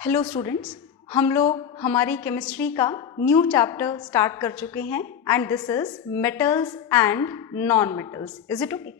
Hello students, हम लोग हमारी केमिस्ट्री का न्यू चैप्टर स्टार्ट कर चुके हैं and this is metals and non metals. Is it okay?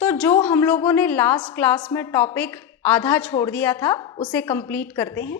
तो जो हम लोगों ने लास्ट क्लास में टॉपिक आधा छोड़ दिया था उसे कंप्लीट करते हैं.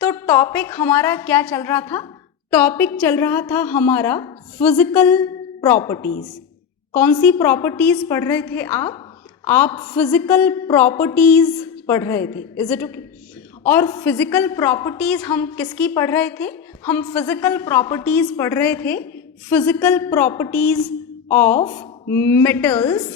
तो टॉपिक हमारा क्या चल रहा था? टॉपिक चल रहा था हमारा फिजिकल प्रॉपर्टीज. कौन सी प्रॉपर्टीज पढ़ रहे थे आप फिजिकल प्रॉपर्टीज पढ़ रहे थे. Is it okay? और फिजिकल प्रॉपर्टीज हम किसकी पढ़ रहे थे? हम फिजिकल प्रॉपर्टीज पढ़ रहे थे, physical properties of metals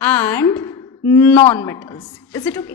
and non metals. Is it okay?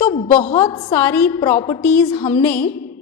तो बहुत सारी प्रॉपर्टीज हमने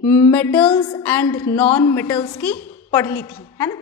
मेटल्स एंड नॉन मेटल्स की पढ़ ली थी, है ना.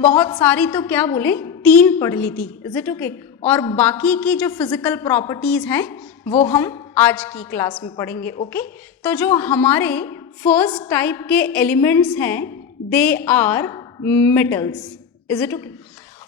बहुत सारी तो क्या बोले, 3 पढ़ ली थी. Is it okay? और बाकी की जो फिजिकल प्रॉपर्टीज हैं वो हम आज की क्लास में पढ़ेंगे. ओके? तो जो हमारे फर्स्ट टाइप के एलिमेंट्स हैं they are metals. Is it okay?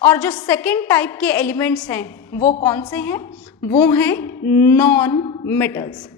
और जो सेकेंड टाइप के एलिमेंट्स हैं वो कौन से हैं? वो हैं नॉन मेटल्स.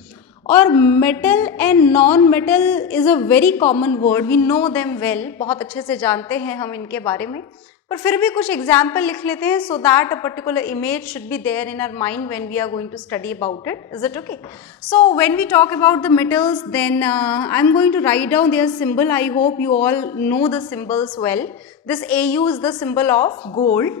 और metal and non metal is a very common word, we know them well. बहुत अच्छे से जानते हैं हम इनके बारे में, पर फिर भी कुछ एग्जाम्पल लिख लेते हैं so that a particular image should be there in our mind when we are going to study about it. Is it okay? So when we talk about the metals then I am going to write down there symbol. I hope you all know the symbols well. This Au is the symbol of gold,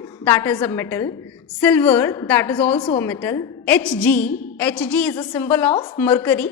that is a metal. Silver, that is also a metal. Hg is a symbol of mercury,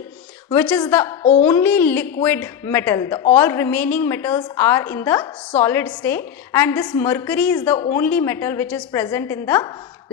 which is the only liquid metal. The all remaining metals are in the solid state, and this mercury is the only metal which is present in the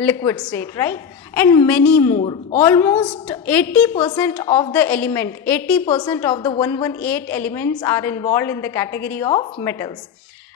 liquid state, right? And many more. Almost 80% of the element, 80% of the 118 elements are involved in the category of metals,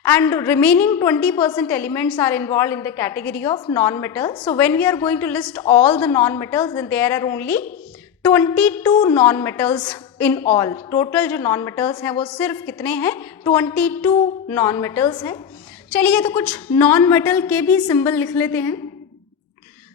and remaining 20% elements are involved in the category of non-metals. So when we are going to list all the non-metals, then there are only 22 non metals in all. Total जो non metals हैं वो सिर्फ कितने हैं? 22 non metals हैं. चलिए तो कुछ नॉन मेटल के भी सिंबल लिख लेते हैं.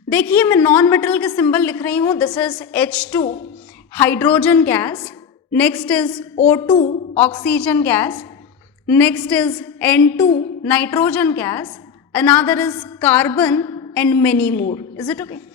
देखिए मैं नॉन मेटल के सिंबल लिख रही हूँ. This is H2 hydrogen gas, next is O2 oxygen gas, next is N2 nitrogen gas, another is carbon and many more. Is it okay?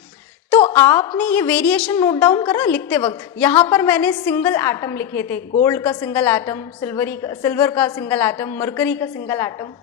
तो आपने ये वेरिएशन नोट डाउन करा लिखते वक्त? यहाँ पर मैंने सिंगल एटम लिखे थे. गोल्ड का सिंगल एटम, सिल्वर का सिंगल एटम, मरकरी का सिंगल एटम.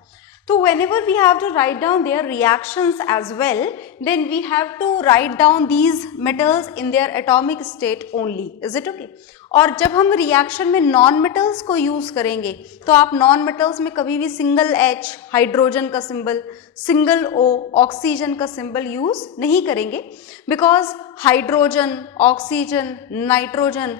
तो whenever we have to write down their reactions as well, then we have to write down these metals in their atomic state only. Is it okay? और जब हम reaction में non metals को use करेंगे तो आप non metals में कभी भी सिंगल H हाइड्रोजन का सिंबल, सिंगल O ऑक्सीजन का सिंबल यूज नहीं करेंगे, because hydrogen, oxygen, nitrogen,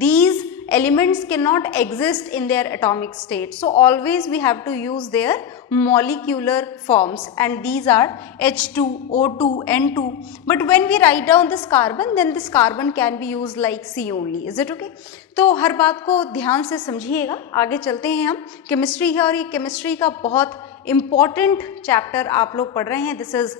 these elements cannot exist in their atomic state. So always we have to use their molecular forms, and these are H2, O2, N2. But when we write down this carbon, then this carbon can be used like C only. Is it okay? तो हर बात को ध्यान से समझिएगा. आगे चलते हैं हम. केमिस्ट्री है और ये केमिस्ट्री का बहुत इम्पॉर्टेंट चैप्टर आप लोग पढ़ रहे हैं. This is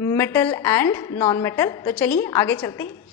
metal and non metal. तो चलिए आगे चलते हैं.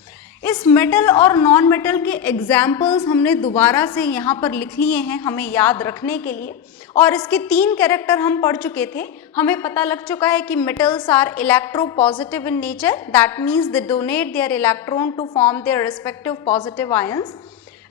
इस मेटल और नॉन मेटल के एग्जाम्पल्स हमने दोबारा से यहाँ पर लिख लिए हैं हमें याद रखने के लिए, और इसके 3 कैरेक्टर हम पढ़ चुके थे. हमें पता लग चुका है कि metals are electropositive in nature, that means they donate their electron to form their respective positive ions,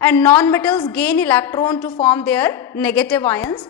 and non metals gain electron to form their negative ions.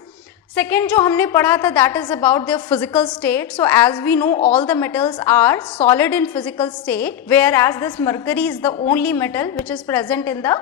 Second जो हमने पढ़ा था that is about their physical state. So as we know all the metals are solid in physical state, whereas this mercury is the only metal which is present in the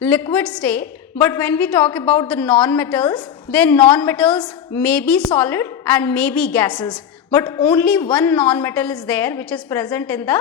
liquid state. But when we talk about the non-metals, then non-metals may be solid and may be gases, but only one non-metal is there which is present in the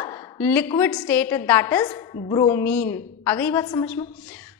liquid state, and that is bromine. आ गई बात समझ में?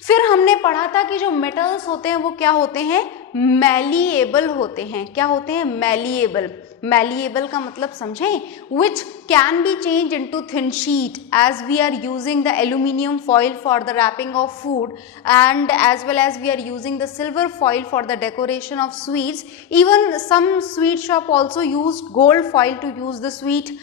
फिर हमने पढ़ा था कि जो मेटल्स होते हैं वो क्या होते हैं? मैलिएबल होते हैं. क्या होते हैं? मैलिएबल. मैलिएबल का मतलब समझें? Which can be change into thin sheet as we are using the aluminium foil for the wrapping of food, and as well as we are using the silver foil for the decoration of sweets. Even some sweet shop also use gold foil to use the sweet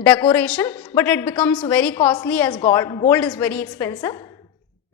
decoration, but it becomes very costly as gold is very expensive.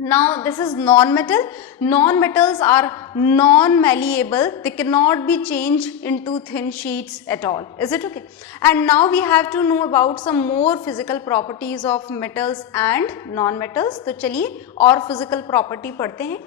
Now this is non-metal. Non-metals are non-malleable. They cannot be changed into thin sheets at all. Is it okay? And now we have to know about some more physical properties of metals and non-metals. तो चलिए और physical property पढ़ते हैं.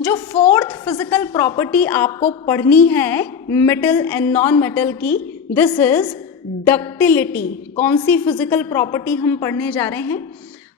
जो fourth physical property आपको पढ़नी है metal and non metal की, दिस इज डक्टिलिटी. कौन सी फिजिकल प्रॉपर्टी हम पढ़ने जा रहे हैं?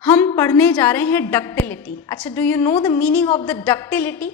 हम पढ़ने जा रहे हैं डक्टिलिटी. अच्छा, do you know the meaning of the ductility?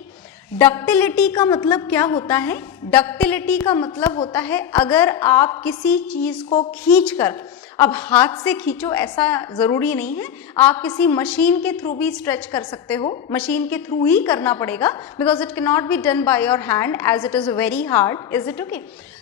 Ductility का मतलब क्या होता है? डक्टिलिटी का मतलब होता है अगर आप किसी चीज़ को खींचकर, अब हाथ से खींचो ऐसा ज़रूरी नहीं है, आप किसी मशीन के थ्रू भी स्ट्रेच कर सकते हो. मशीन के थ्रू ही करना पड़ेगा because it can not be done by your hand as it is very hard. Is it okay?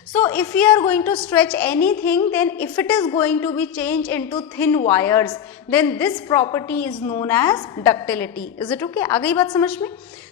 So if you are going to stretch anything, then if it is going to be changed into thin wires, then this property is known as ductility. Is it okay? आ गई बात समझ में?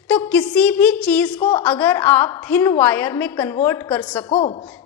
तो किसी भी चीज़ को अगर आप थिन वायर में कन्वर्ट कर सको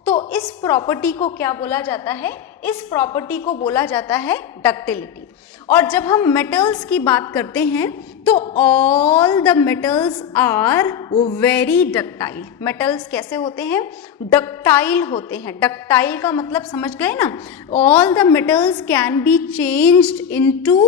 तो इस प्रॉपर्टी को क्या बोला जाता है? इस प्रॉपर्टी को बोला जाता है डक्टिलिटी. और जब हम मेटल्स की बात करते हैं तो all the metals are very ductile. Metals कैसे होते हैं? डक्टाइल होते हैं. डक्टाइल का मतलब समझ गए ना? All the metals can be changed into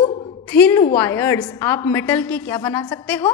thin wires. आप मेटल के क्या बना सकते हो?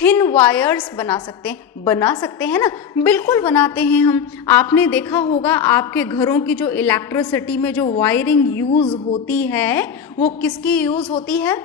थिन वायर्स बना सकते हैं. बना सकते हैं ना? बिल्कुल बनाते हैं हम. आपने देखा होगा आपके घरों की जो इलेक्ट्रिसिटी में जो वायरिंग यूज़ होती है वो किसकी यूज़ होती है?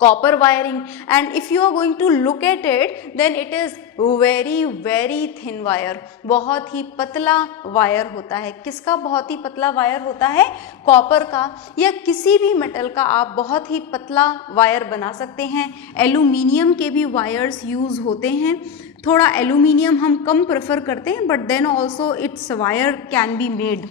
Copper wiring. And if you are going to look at it then it is very very thin wire. बहुत ही पतला वायर होता है. किसका बहुत ही पतला वायर होता है? कॉपर का या किसी भी मेटल का आप बहुत ही पतला वायर बना सकते हैं. एल्यूमिनियम के भी वायर्स यूज़ होते हैं. थोड़ा एल्यूमिनियम हम कम प्रेफर करते हैं but then also its wire can be made.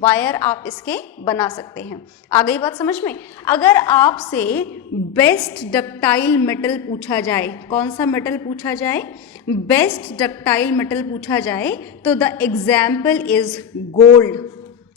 Wire आप इसके बना सकते हैं. आ गई बात समझ में? अगर आपसे बेस्ट डक्टाइल मेटल पूछा जाए, कौन सा मेटल पूछा जाए? बेस्ट डक्टाइल मेटल पूछा जाए तो the example is gold.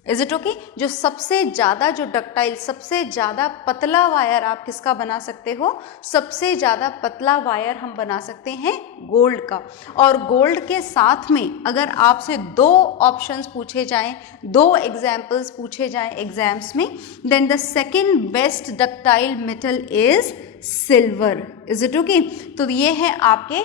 Is it okay? जो सबसे ज़्यादा जो डक्टाइल, सबसे ज़्यादा पतला वायर आप किसका बना सकते हो? सबसे ज़्यादा पतला वायर हम बना सकते हैं गोल्ड का. और गोल्ड के साथ में अगर आपसे दो ऑप्शंस पूछे जाएं, दो एग्जाम्पल्स पूछे जाएं एग्जाम्स में, then the second best ductile metal is silver. Is it okay? तो ये है आपके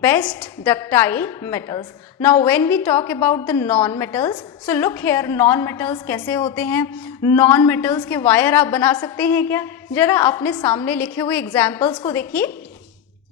best ductile metals. Now when we talk about the non metals, so look here, non metals कैसे होते हैं? नॉन मेटल्स के वायर आप बना सकते हैं क्या? जरा अपने सामने लिखे हुए एग्जाम्पल्स को देखिए.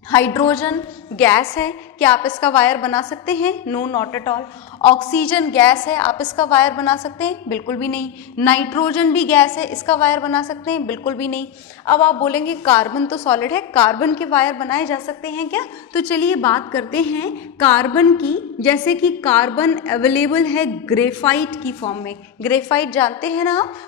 हाइड्रोजन गैस है, क्या आप इसका वायर बना सकते हैं? No, not at all. Oxygen gas है, आप इसका वायर बना सकते हैं? बिल्कुल भी नहीं. नाइट्रोजन भी गैस है, इसका वायर बना सकते हैं? बिल्कुल भी नहीं. अब आप बोलेंगे कार्बन तो सॉलिड है, कार्बन के वायर बनाए जा सकते हैं क्या? तो चलिए बात करते हैं कार्बन की. जैसे कि कार्बन अवेलेबल है ग्रेफाइट की फॉर्म में. ग्रेफाइट जानते हैं ना आप?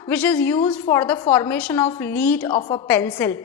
Which is used for the formation of lead of a pencil.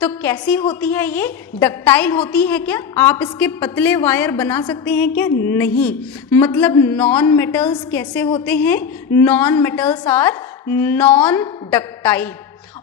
तो कैसी होती है ये? डक्टाइल होती है क्या? आप इसके पतले वायर बना सकते हैं क्या? नहीं. मतलब नॉन मेटल्स कैसे होते हैं? Non metals are non ductile.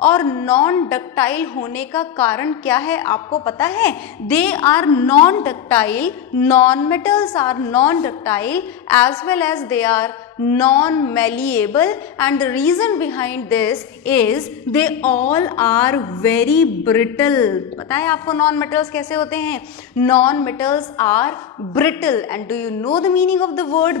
और नॉन डक्टाइल होने का कारण क्या है आपको पता है? They are non ductile, non metals are non ductile as well as they are non-malleable, and the reason behind this is they all are very brittle. पता है आपको नॉन मेटल्स कैसे होते हैं? Non metals are brittle. and do you know the meaning of the word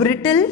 brittle?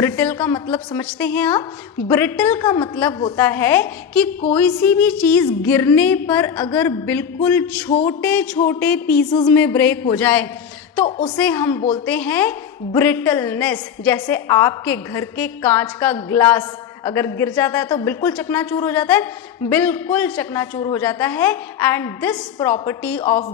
brittle का मतलब समझते हैं आप? brittle का मतलब होता है कि कोई सी भी चीज़ गिरने पर अगर बिल्कुल छोटे छोटे पीसेस में ब्रेक हो जाए तो उसे हम बोलते हैं ब्रिटलनेस. जैसे आपके घर के कांच का ग्लास अगर गिर जाता है तो बिल्कुल चकनाचूर हो जाता है, बिल्कुल चकनाचूर हो जाता है. And this property of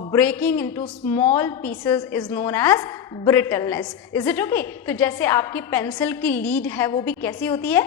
breaking into small pieces is known as brittleness. Is it okay? तो जैसे आपकी पेंसिल की लीड है वो भी कैसी होती है?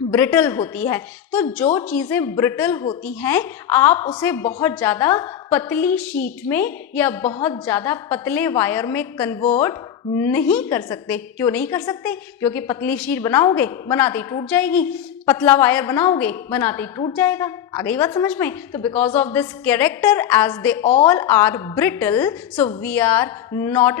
ब्रिटल होती है. तो जो चीज़ें ब्रिटल होती हैं आप उसे बहुत ज़्यादा पतली शीट में या बहुत ज़्यादा पतले वायर में कन्वर्ट नहीं कर सकते। क्यों नहीं कर सकते? क्योंकि पतली शीट बनाओगे, बनाते ही टूट जाएगी, पतला वायर बनाओगे, बनाते ही टूट जाएगा। आ गई बात समझ में? तो because of this character, as they all are brittle, so we are not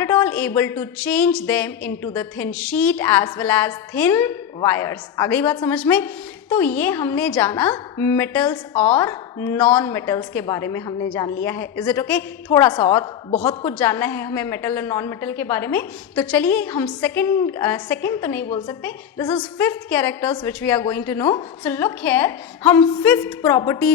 at all able to change them into the thin sheet as well as thin wires. आ गई बात समझ में? तो ये हमने जाना मेटल्स और नॉन मेटल्स के बारे में हमने जान लिया है। Is it okay? थोड़ा सा और बहुत कुछ जानना है हमें मेटल और नॉन मेटल के बारे में। तो चलिए हम सेकंड तो नहीं बोल सकते, this is fifth characters which we are going to know. So look here, हम फिफ्थ प्रॉपर्टी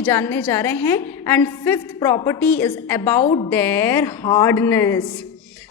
जानने जा रहे हैं and fifth property is about their hardness.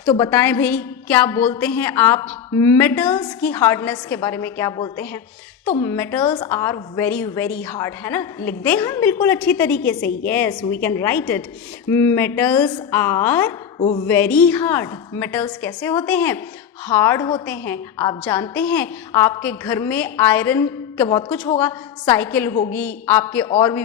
तो बताएं भाई, क्या बोलते हैं आप मेटल्स की हार्डनेस के बारे में, क्या बोलते हैं? तो metals are very very hard, है ना? लिख दें हम बिल्कुल अच्छी तरीके से, yes we can write it, metals are very hard. Metals कैसे होते हैं? हार्ड होते हैं। आप जानते हैं आपके घर में आयरन का बहुत कुछ होगा, साइकिल होगी, आपके और भी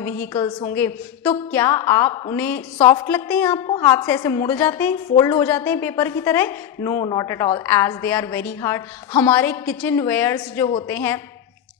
व्हीकल्स होंगे, तो क्या आप उन्हें सॉफ्ट लगते हैं? आपको हाथ से ऐसे मुड़ जाते हैं, फोल्ड हो जाते हैं पेपर की तरह? No, not at all, as they are very hard. हमारे किचन वेयर्स जो होते हैं,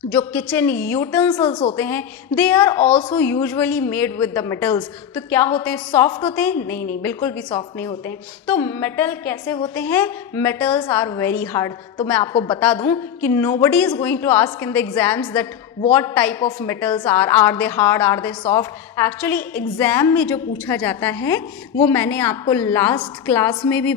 जो किचन यूटेंसिल्स होते हैं, they are also usually made with the metals. तो क्या होते हैं? सॉफ्ट होते हैं? नहीं नहीं, बिल्कुल भी सॉफ्ट नहीं होते हैं। तो मेटल कैसे होते हैं? Metals are very hard. तो मैं आपको बता दूं कि nobody is going to ask in the exams that what type of metals are they hard, are they soft. Actually exam में जो पूछा जाता है वो मैंने आपको लास्ट क्लास में भी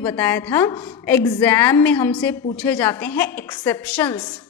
बताया था, एग्जाम में हमसे पूछे जाते हैं एक्सेप्शंस।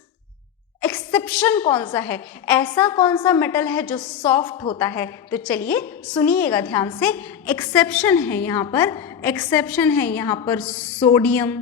एक्सेप्शन कौन सा है? ऐसा कौन सा मेटल है जो सॉफ्ट होता है? तो चलिए सुनिएगा ध्यान से। एक्सेप्शन है यहाँ पर, एक्सेप्शन है यहाँ पर सोडियम।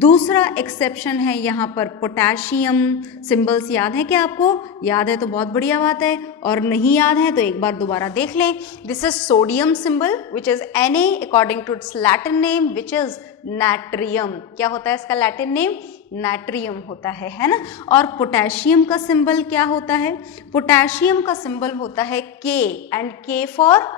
दूसरा एक्सेप्शन है यहाँ पर पोटेशियम। सिंबल्स याद है क्या आपको? याद है तो बहुत बढ़िया बात है, और नहीं याद है तो एक बार दोबारा देख लें। This is sodium symbol which is Na according to its Latin name which is natrium. क्या होता है इसका लैटिन नेम? नाट्रियम होता है ना? और पोटेशियम का सिंबल क्या होता है? पोटेशियम का सिंबल होता है K, and K for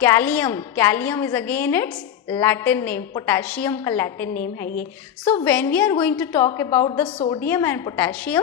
kalium. Kalium is again its Latin name, potassium का लैटिन नेम है ये। So when we are going to talk about the sodium and potassium,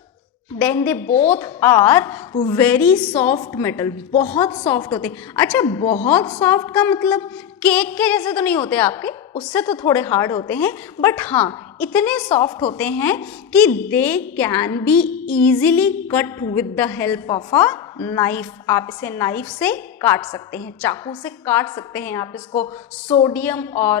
then they both are very soft metal, बहुत soft होते हैं। अच्छा, बहुत soft का मतलब केक के जैसे तो नहीं होते आपके, उससे तो थोड़े हार्ड होते हैं, बट हाँ इतने सॉफ्ट होते हैं कि they can be easily cut with the help of a knife. आप इसे नाइफ से काट सकते हैं, चाकू से काट सकते हैं आप इसको, सोडियम और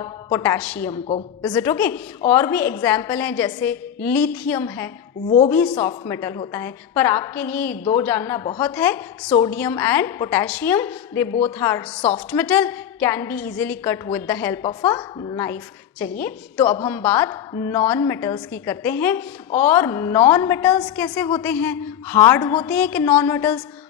पोटेशियम को। Is it okay? और भी एग्जाम्पल हैं, जैसे लिथियम है, वो भी सॉफ्ट मेटल होता है। पर आपके लिए दो जानना बहुत है, sodium and potassium, they both are soft metal, can be easily cut with the help of a knife. चलिए, तो अब हम बात नॉन मेटल्स की करते हैं। और नॉन मेटल्स कैसे होते हैं? हार्ड होते हैं कि नॉन मेटल्स?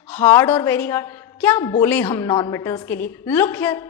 हार्ड और वेरी हार्ड। क्या बोलें हम नॉन मेटल्स के लिए? Look here,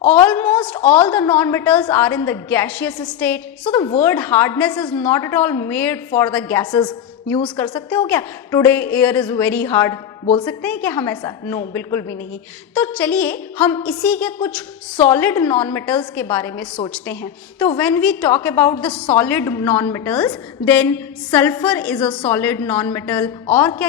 almost all the non-metals are in the gaseous state, so the word hardness is not at all made for the gases. Use कर सकते हो क्या? Today air is very hard, बोल सकते हैं क्या हम ऐसा? नो, बिल्कुल भी नहीं। तो चलिए हम इसी के कुछ सॉलिड नॉन मेटल्स के बारे में सोचते हैं। तो when we talk about the solid non metals, then sulphur is a solid non metal. और क्या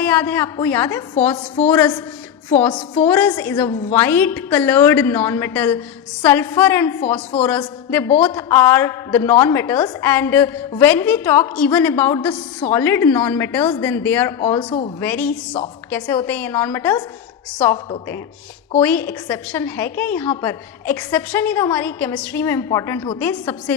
याद है आपको? याद है phosphorus. Phosphorus is a white colored non-metal. Sulfur and phosphorus, they both are the non-metals, and when we talk even about the solid non-metals, then they are also very soft. कैसे होते हैं ये non-metals? सॉफ्ट होते हैं। कोई exception है क्या यहाँ पर? एक्सेप्शन ही तो हमारी केमिस्ट्री में इंपॉर्टेंट होते हैं सबसे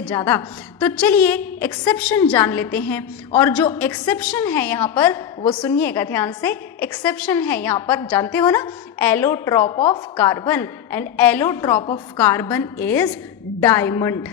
ज़्यादा। तो चलिए एक्सेप्शन जान लेते हैं। और जो एक्सेप्शन है यहाँ पर वो सुनिएगा ध्यान से। एक्सेप्शन है यहाँ पर, जानते हो ना, allotrope of carbon, and allotrope of carbon is diamond.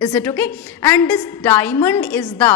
Is it okay? And this diamond is the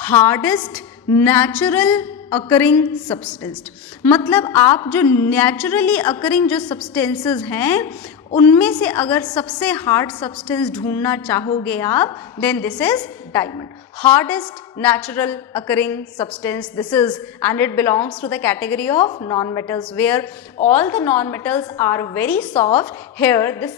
hardest natural occurring substance. मतलब आप जो नेचुरली अकरिंग जो सब्सटेंसेस हैं उनमें से अगर सबसे हार्ड सब्सटेंस ढूंढना चाहोगे आप, then this is diamond, hardest natural occurring substance this is, and it belongs to the category of non metals where all the non metals are very soft. Here this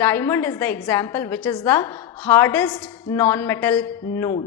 diamond is the example which is the hardest non-metal known.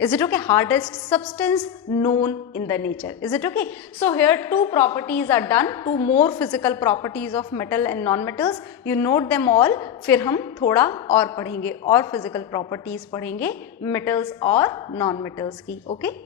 Is it okay? Hardest substance known in the nature. Is it okay? So here two properties are done, two more physical properties of metal and non-metals. You note them all. फिर हम थोड़ा और पढ़ेंगे और physical properties पढ़ेंगे metals और non-metals की. Okay?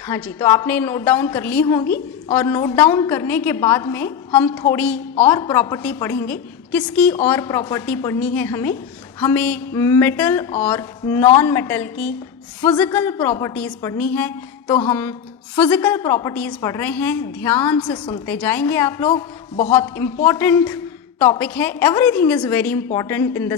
हाँ जी, तो आपने नोट डाउन कर ली होगी और नोट डाउन करने के बाद में हम थोड़ी और प्रॉपर्टी पढ़ेंगे. किसकी और प्रॉपर्टी पढ़नी है हमें मेटल और नॉन मेटल की फिजिकल प्रॉपर्टीज़ पढ़नी है. तो हम फिजिकल प्रॉपर्टीज़ पढ़ रहे हैं, ध्यान से सुनते जाएंगे आप लोग. बहुत इम्पॉर्टेंट टॉपिक है. Everything is very important in the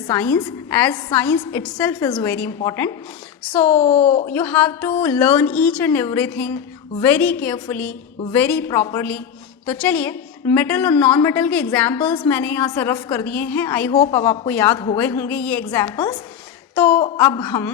science, as science itself is very important. So you have to learn each and everything very carefully, very properly. तो चलिए, मेटल और नॉन मेटल के एग्जाम्पल्स मैंने यहाँ से rough कर दिए हैं. आई होप अब आपको याद हो गए होंगे ये एग्जाम्पल्स. तो अब हम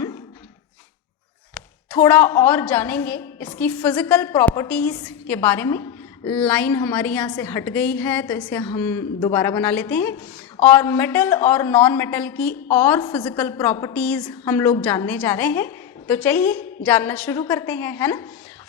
थोड़ा और जानेंगे इसकी फिजिकल प्रॉपर्टीज़ के बारे में. लाइन हमारी यहाँ से हट गई है तो इसे हम दोबारा बना लेते हैं. और मेटल और नॉन मेटल की और फिजिकल प्रॉपर्टीज़ हम लोग जानने जा रहे हैं. तो चलिए जानना शुरू करते हैं, है ना.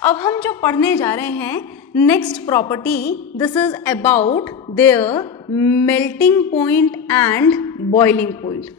अब हम जो पढ़ने जा रहे हैं next property, this is about there melting point and boiling point.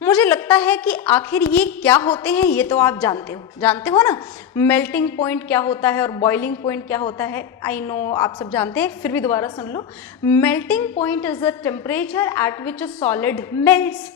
मुझे लगता है कि आखिर ये क्या होते हैं ये तो आप जानते हो ना. मेल्टिंग पॉइंट क्या होता है और बॉइलिंग पॉइंट क्या होता है. आई नो आप सब जानते हैं, फिर भी दोबारा सुन लो. Melting point is the temperature at which a solid melts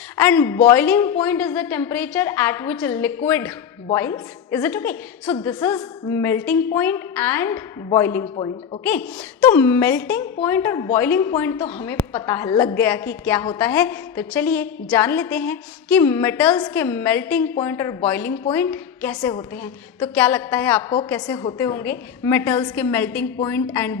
and boiling point is the temperature at which a liquid boils. Is it okay? So this is melting point and boiling point. Okay? तो melting point और boiling point तो हमें पता लग गया कि क्या होता है. तो चलिए जान लेते हैं कि metals के melting point और boiling point कैसे होते हैं. तो क्या लगता है आपको कैसे होते होंगे metals के melting point and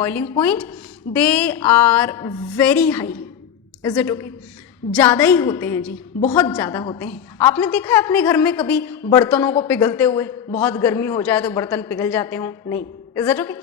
boiling point? They are very high. Is it okay? ज़्यादा ही होते हैं जी, बहुत ज़्यादा होते हैं. आपने देखा है अपने घर में कभी बर्तनों को पिघलते हुए? बहुत गर्मी हो जाए तो बर्तन पिघल जाते हों? नहीं. Is it okay?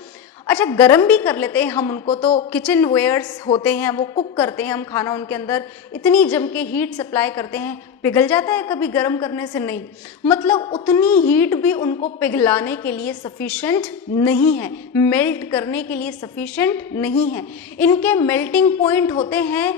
अच्छा, गर्म भी कर लेते हैं हम उनको. तो किचन वेयर्स होते हैं, वो कुक करते हैं हम खाना, उनके अंदर इतनी जम के हीट सप्लाई करते हैं, पिघल जाता है कभी गर्म करने से? नहीं. मतलब उतनी हीट भी उनको पिघलाने के लिए सफिशेंट नहीं है, मेल्ट करने के लिए सफिशेंट नहीं है. इनके मेल्टिंग पॉइंट होते हैं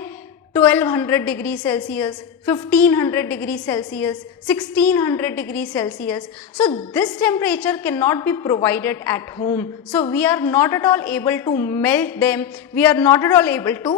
1200 degree Celsius, 1500 degree Celsius, 1600 degree Celsius. So this temperature cannot be provided at home. So we are not at all able to melt them. We are not at all able to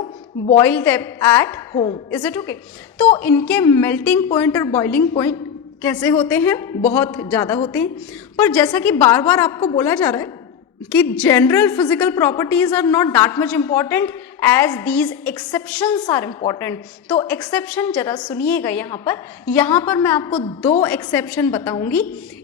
boil them at home. Is it okay? तो इनके melting point और boiling point कैसे होते हैं? बहुत ज़्यादा होते हैं. पर जैसा कि बार बार आपको बोला जा रहा है कि general physical properties are not that much important as these exceptions are important. तो एक्सेप्शन जरा सुनिएगा. यहाँ पर मैं आपको 2 एक्सेप्शन बताऊंगी.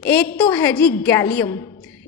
एक तो है जी गैलियम.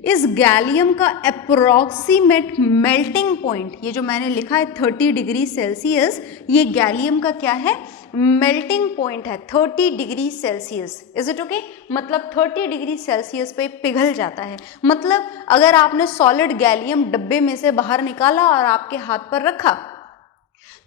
इस गैलियम का अप्रोक्सीमेट मेल्टिंग पॉइंट, ये जो मैंने लिखा है 30 डिग्री सेल्सियस, ये गैलियम का क्या है? मेल्टिंग पॉइंट है 30 degree Celsius. Is it okay? मतलब 30 डिग्री सेल्सियस पे पिघल जाता है. मतलब अगर आपने सॉलिड गैलियम डब्बे में से बाहर निकाला और आपके हाथ पर रखा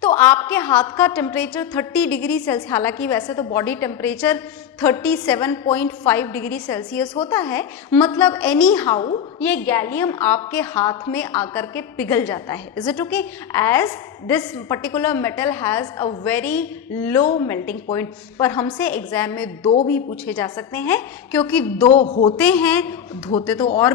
तो आपके हाथ का टेम्परेचर 30 डिग्री सेल्सियस, हालांकि वैसे तो बॉडी टेम्परेचर 37.5 डिग्री सेल्सियस होता है. मतलब एनी हाउ ये गैलियम आपके हाथ में आकर के पिघल जाता है. Is it okay? As this particular metal has a very low melting point. पर हमसे एग्जाम में 2 भी पूछे जा सकते हैं, क्योंकि 2 होते हैं, होते तो और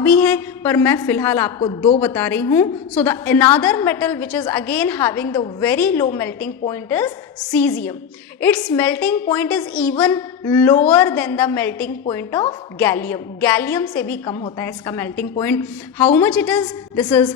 भी हैं, पर मैं फिलहाल आपको 2 बता रही हूँ. So the another metal which is again having the very low melting point is cesium. Its melting point is even lower than the melting point of gallium. Gallium से भी कम होता है इसका melting point. How much it is? This is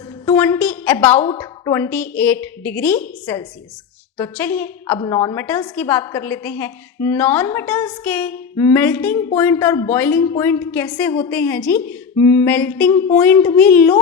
about 28 degree Celsius. तो चलिए अब non metals की बात कर लेते हैं। नॉन मेटल्स के मेल्टिंग पॉइंट और बॉइलिंग पॉइंट कैसे होते हैं जी? मेल्टिंग पॉइंट भी लो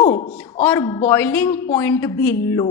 और बॉइलिंग पॉइंट भी लो।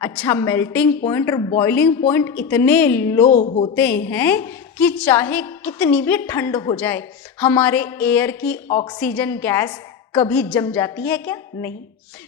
अच्छा, मेल्टिंग पॉइंट और बॉइलिंग पॉइंट इतने लो होते हैं कि चाहे कितनी भी ठंड हो जाए, हमारे एयर की ऑक्सीजन गैस कभी जम जाती है क्या? नहीं।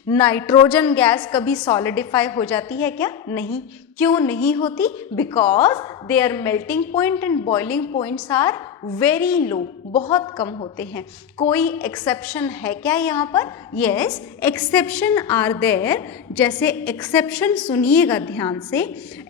नाइट्रोजन गैस कभी सॉलिडिफाई हो जाती है क्या? नहीं। क्यों नहीं होती? Because their melting point and boiling points are very low, बहुत कम होते हैं। कोई एक्सेप्शन है क्या यहाँ पर? Yes, exception are there. जैसे एक्सेप्शन सुनिएगा ध्यान से,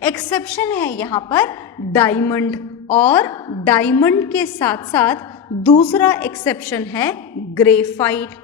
एक्सेप्शन है यहाँ पर डायमंड, और डायमंड के साथ साथ दूसरा एक्सेप्शन है ग्रेफाइट।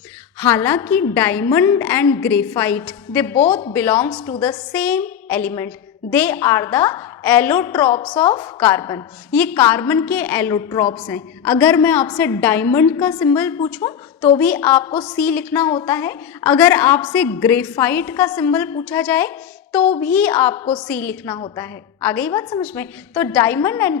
हालांकि diamond and graphite they both belongs to the same element, they are the allotropes of carbon. ये कार्बन के एलोट्रॉप्स हैं। अगर मैं आपसे डायमंड का सिंबल पूछूं तो भी आपको सी लिखना होता है, अगर आपसे ग्रेफाइट का सिंबल पूछा जाए तो भी आपको सी लिखना होता है। आ गई बात समझ में? तो diamond and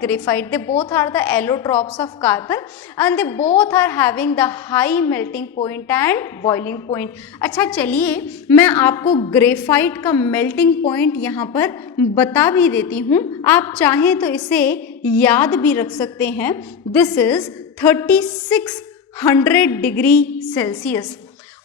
graphite they both are the allotropes of carbon and they both are having the high melting point and boiling point. अच्छा चलिए मैं आपको ग्रेफाइट का मेल्टिंग पॉइंट यहाँ पर बता भी देती हूँ, आप चाहें तो इसे याद भी रख सकते हैं। This is 3600 degree Celsius.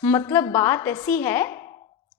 मतलब बात ऐसी है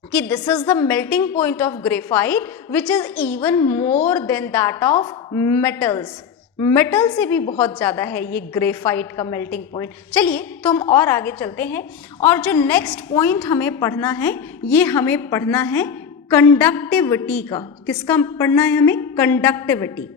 कि this is the melting point of graphite which is even more than that of metals. Metal से भी बहुत ज़्यादा है ये ग्रेफाइट का मेल्टिंग पॉइंट। चलिए तो हम और आगे चलते हैं, और जो नेक्स्ट पॉइंट हमें पढ़ना है, ये हमें पढ़ना है कंडक्टिविटी का। किसका पढ़ना है हमें? Conductivity.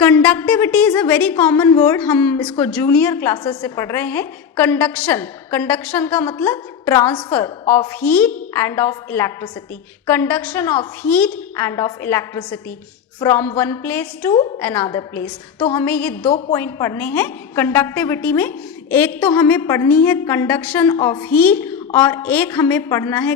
Conductivity is a very common word, हम इसको जूनियर क्लासेस से पढ़ रहे हैं। कंडक्शन, कंडक्शन का मतलब transfer of heat and of electricity, conduction of heat and of electricity from one place to another place. तो हमें ये दो पॉइंट पढ़ने हैं कंडक्टिविटी में। एक तो हमें पढ़नी है कंडक्शन ऑफ हीट और एक हमें पढ़ना है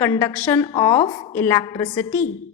कंडक्शन ऑफ इलेक्ट्रिसिटी।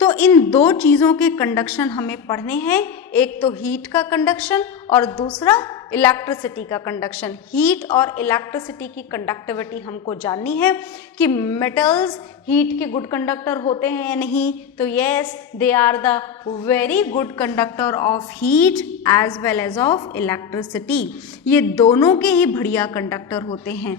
तो इन दो चीज़ों के कंडक्शन हमें पढ़ने हैं, एक तो हीट का कंडक्शन और दूसरा इलेक्ट्रिसिटी का कंडक्शन। हीट और इलेक्ट्रिसिटी की कंडक्टिविटी हमको जाननी है कि मेटल्स हीट के गुड कंडक्टर होते हैं या नहीं। तो yes, they are the very good conductor of heat as well as of electricity. ये दोनों के ही बढ़िया कंडक्टर होते हैं,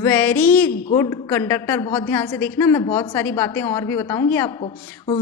वेरी गुड कंडक्टर। बहुत ध्यान से देखना, मैं बहुत सारी बातें और भी बताऊंगी आपको।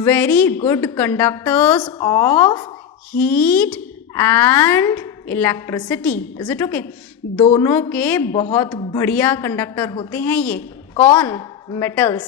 Very good conductors of heat and electricity. Is it okay? दोनों के बहुत बढ़िया कंडक्टर होते हैं ये। कौन? मेटल्स।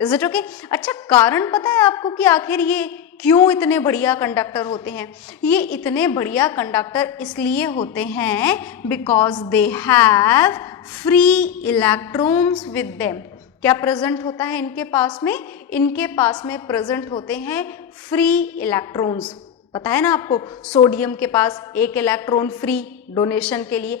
Is it okay? अच्छा, कारण पता है आपको कि आखिर ये क्यों इतने बढ़िया कंडक्टर होते हैं? ये इतने बढ़िया कंडक्टर इसलिए होते हैं because they have free electrons with them. क्या प्रेजेंट होता है इनके पास में? इनके पास में प्रेजेंट होते हैं फ्री इलेक्ट्रॉन्स। पता है ना आपको, सोडियम के पास एक इलेक्ट्रॉन फ्री डोनेशन के लिए,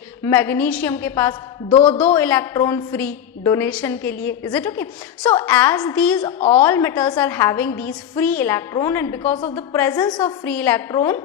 मैग्नीशियम के पास दो इलेक्ट्रॉन फ्री डोनेशन के लिए। Is it okay? So as these all metals are having these free electron and because of the presence of free electron,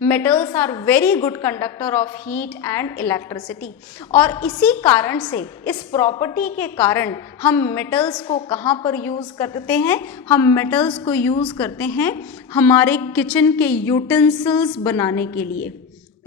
metals are very good conductor of heat and electricity. और इसी कारण से, इस property के कारण हम metals को कहाँ पर यूज़ करते हैं? हम मेटल्स को यूज़ करते हैं हमारे किचन के यूटेंसिल्स बनाने के लिए।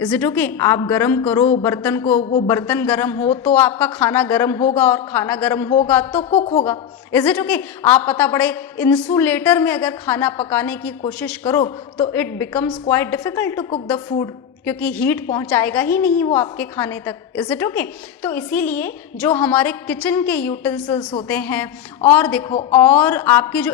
Is it okay? आप गरम करो बर्तन को, वो बर्तन गरम हो तो आपका खाना गरम होगा, और खाना गरम होगा तो कुक होगा। Is it okay? आप पता पड़े इंसुलेटर में अगर खाना पकाने की कोशिश करो तो it becomes quite difficult to cook the food, क्योंकि हीट पहुंचाएगा ही नहीं वो आपके खाने तक। Is it okay? तो इसीलिए जो हमारे किचन के यूटेंसिल्स होते हैं, और देखो, और आपकी जो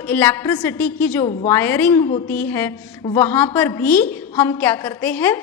इलेक्ट्रिसिटी की जो वायरिंग होती है वहाँ पर भी हम क्या करते हैं?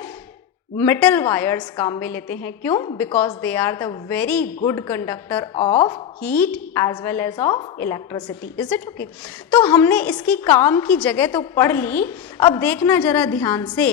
मेटल वायर्स काम में लेते हैं। क्यों? Because they are the very good conductor of heat as well as of electricity. Is it okay? तो हमने इसकी काम की जगह तो पढ़ ली। अब देखना जरा ध्यान से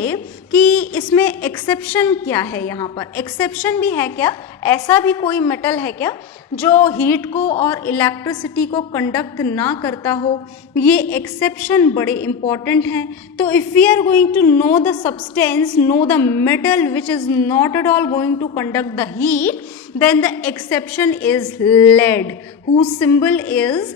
कि इसमें एक्सेप्शन क्या है। यहाँ पर एक्सेप्शन भी है क्या? ऐसा भी कोई मेटल है क्या जो हीट को और इलेक्ट्रिसिटी को कंडक्ट ना करता हो? ये एक्सेप्शन बड़े इंपॉर्टेंट हैं। तो if we are going to know the substance, know the metal which is not at all going to conduct the heat, then the exception is lead, whose symbol is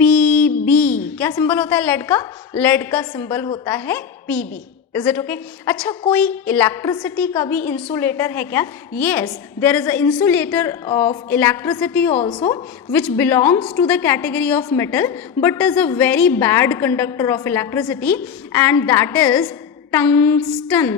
Pb। क्या symbol होता है lead का? Lead का symbol होता है Pb। Is it okay? अच्छा, कोई electricity का भी इंसुलेटर है क्या? Yes, there is a insulator of electricity also which belongs to the category of metal but is a very bad conductor of electricity and that is tungsten.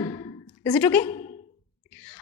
Is it okay?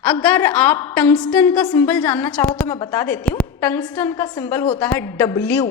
अगर आप tungsten का symbol जानना चाहो तो मैं बता देती हूँ। टंगस्टन का सिंबल होता है W।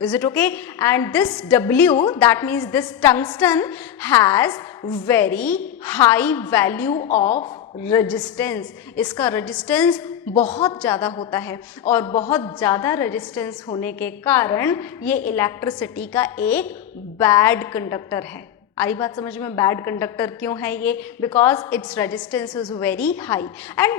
Is it okay? And this W, that means this tungsten has very high value of resistance। इसका रेजिस्टेंस बहुत ज़्यादा होता है और बहुत ज़्यादा रेजिस्टेंस होने के कारण ये इलेक्ट्रिसिटी का एक बैड कंडक्टर है। आई बात समझ में? बैड कंडक्टर क्यों है ये? Because its resistance is very high and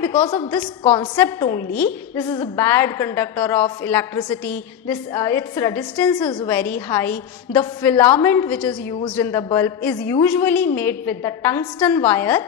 because of this concept only this is a bad conductor of electricity, this its resistance is very high. The filament which is used in the bulb is usually made with the tungsten wire,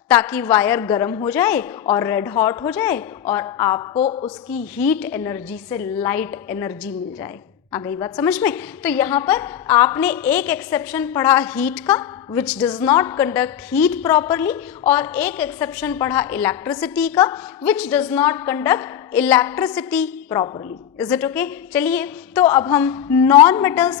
ताकि wire गर्म हो जाए और red hot हो जाए और आपको उसकी हीट एनर्जी से लाइट एनर्जी मिल जाए। आ गई बात समझ में? तो यहाँ पर आपने एक एक्सेप्शन पढ़ा हीट का which does not conduct heat properly और एक एक्सेप्शन पढ़ा इलेक्ट्रिसिटी का which does not conduct electricity properly. Is it okay? चलिए, तो अब हम नॉन मेटल्स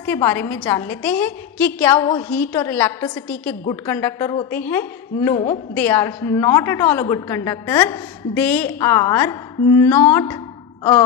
के बारे में जान लेते हैं कि क्या वो हीट और इलेक्ट्रिसिटी के गुड कंडक्टर होते हैं। No, they are not at all a good conductor. They are not a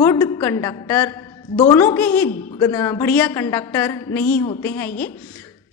good conductor. दोनों के ही बढ़िया कंडक्टर नहीं होते हैं ये,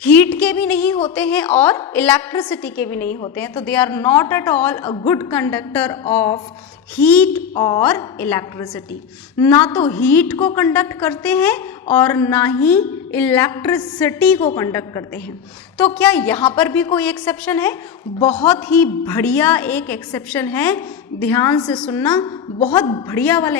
हीट के भी नहीं होते हैं और इलेक्ट्रिसिटी के भी नहीं होते हैं। तो they are not at all a good conductor of heat और इलेक्ट्रिसिटी। ना तो हीट को कंडक्ट करते हैं और ना ही इलेक्ट्रिसिटी को कंडक्ट करते हैं। तो क्या यहाँ पर भी कोई एक्सेप्शन है? बहुत ही बढ़िया एक एक्सेप्शन है, ध्यान से सुनना, बहुत बढ़िया वाला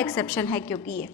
एक्सेप्शन है क्योंकि ये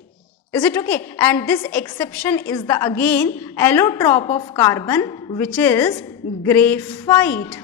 Is it okay? And this exception is the again allotrope of carbon which is graphite।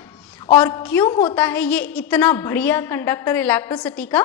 और क्यों होता है ये इतना बढ़िया कंडक्टर इलेक्ट्रिसिटी का?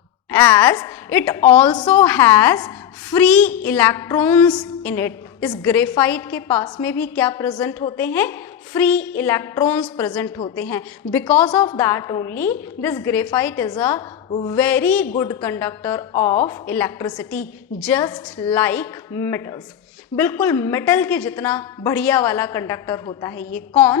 As it also has free electrons in it। इस ग्रेफाइट के पास में भी क्या प्रेजेंट होते हैं? फ्री इलेक्ट्रॉन्स प्रेजेंट होते हैं। Because of that only this graphite is a very good conductor of electricity just like metals. बिल्कुल मेटल के जितना बढ़िया वाला कंडक्टर होता है ये। कौन?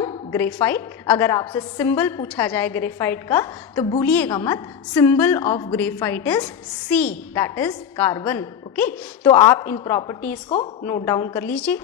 ग्रेफाइट। अगर आपसे सिंबल पूछा जाए ग्रेफाइट का तो भूलिएगा मत, symbol of graphite is C, that is carbon. Okay, तो आप इन प्रॉपर्टीज को नोट डाउन कर लीजिए।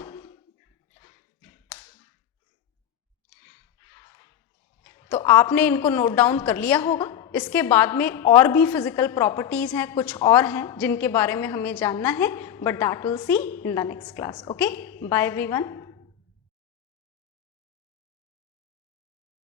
तो आपने इनको नोट डाउन कर लिया होगा। इसके बाद में और भी फिजिकल प्रॉपर्टीज हैं, कुछ और हैं जिनके बारे में हमें जानना है, but that will see in the next class. Okay, bye everyone.